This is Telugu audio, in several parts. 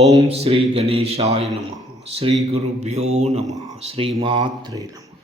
ఓం శ్రీ గణేశాయ నమః. శ్రీ గురుభ్యో నమః. శ్రీమాత్రే నమః.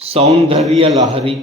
సౌందర్య లహరి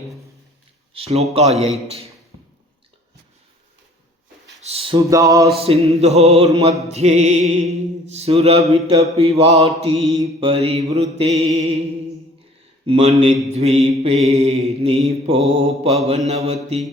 శ్లోక 8. సుధా సింధోర్మధ్యే సురవిటపి వాటీ పరివృతే మణిద్వీపే నీపోపవనవతి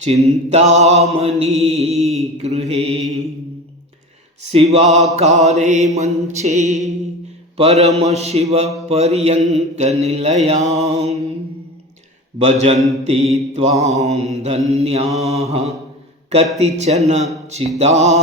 చింతామణి గృహే శివాకారే మంచే పరమశివ పర్యంక నిలయాం భజంతి త్వాం ధన్యాః కతిచన చిదానందలహరీ.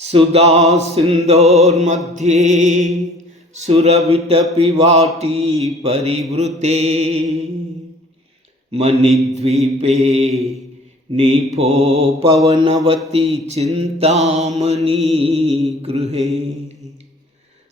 సుధా సింధోర్మధ్యే సురవిటపి వాటీ పరివృతే మణిద్వీపే నీపోపవనవతి చింతామణి గృహే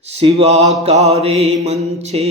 శివాకారే మంచే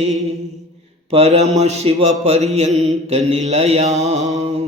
పరమశివ పర్యంక నిలయాం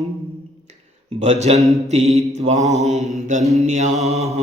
భజంతి త్వాం ధన్యాః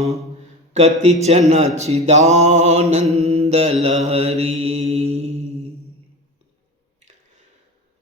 కతిచన చిదానందలహరీ.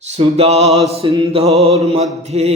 సుధా సింధోర్మధ్యే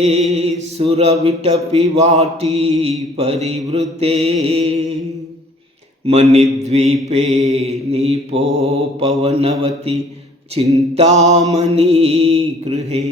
సురవిటపి వాటీ పరివృతే మణిద్వీపే నీపోపవనవతి చింతామణి గృహే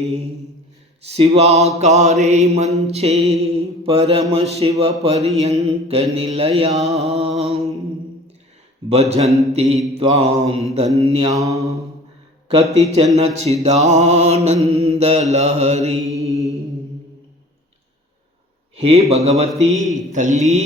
శివాకారే మంచే పరమశివ పర్యంక నిలయాం భజంతి త్వాం ధన్యాః కతిచన చిదానందలహరీ. హే భగవతి తల్లి,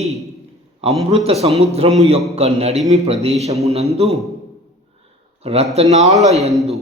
అమృత సముద్రము యొక్క నడిమి ప్రదేశమునందు రతనాల యందు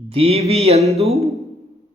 దీవియందు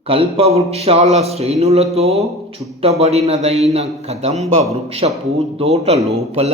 కల్పవృక్షాల శ్రేణులతో చుట్టబడినదైన కదంబ వృక్ష పూదోట లోపల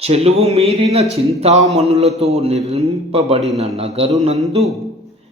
చెలువు మీరిన చింతామణులతో నిర్మింపబడిన నగరునందు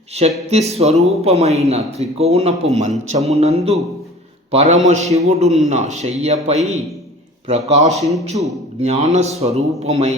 శక్తి స్వరూపమైన త్రికోణపు మంచమునందు పరమశివుడున్న శయ్యపై ప్రకాశించు జ్ఞానస్వరూపమై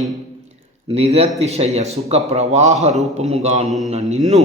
నిరతిశయ సుఖ ప్రవాహ రూపముగానున్న నిన్ను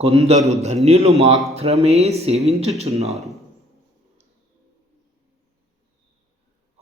కొందరు ధన్యులు మాత్రమే సేవించుచున్నారు.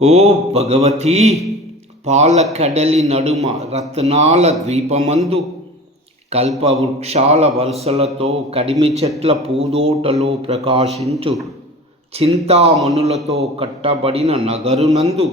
ఓ భగవతీ, పాలకడలి నడుమ రత్నాల ద్వీపమందు కల్పవృక్షాల వరుసలతో కడిమి చెట్ల పూదోటలో ప్రకాశించు చింతామణులతో కట్టబడిన నగరునందు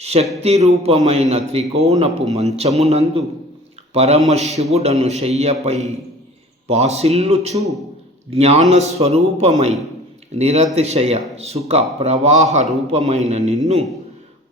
శక్తి రూపమైన త్రికోణపు మంచమునందు పరమశివుడను శయ్యపై పాసిల్లుచు జ్ఞానస్వరూపమై నిరతిశయ సుఖ ప్రవాహ రూపమైన నిన్ను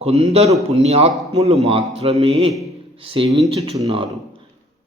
కొందరు పుణ్యాత్ములు మాత్రమే సేవించుచున్నారు.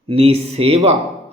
నీ సేవ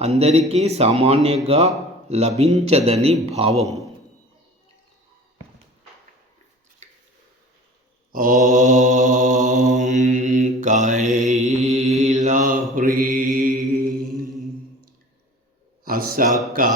అందరికీ సామాన్యంగా లభించదని భావము. ఓం కైలాహ్రీ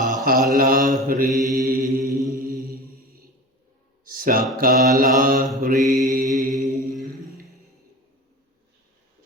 అసకాహలాహ్రీ సకలాహ్రీ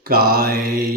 కైలాహ్రీ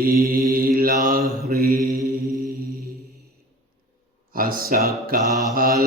అసకాహలాహ్రీ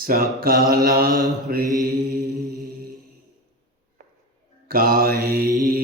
సకలాహ్రీ కైలాహ్రీ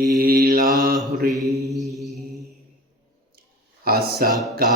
అసకాహలాహ్రీ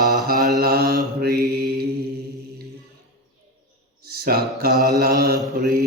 సకలాహ్రీ.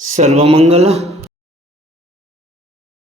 సర్వమంగళ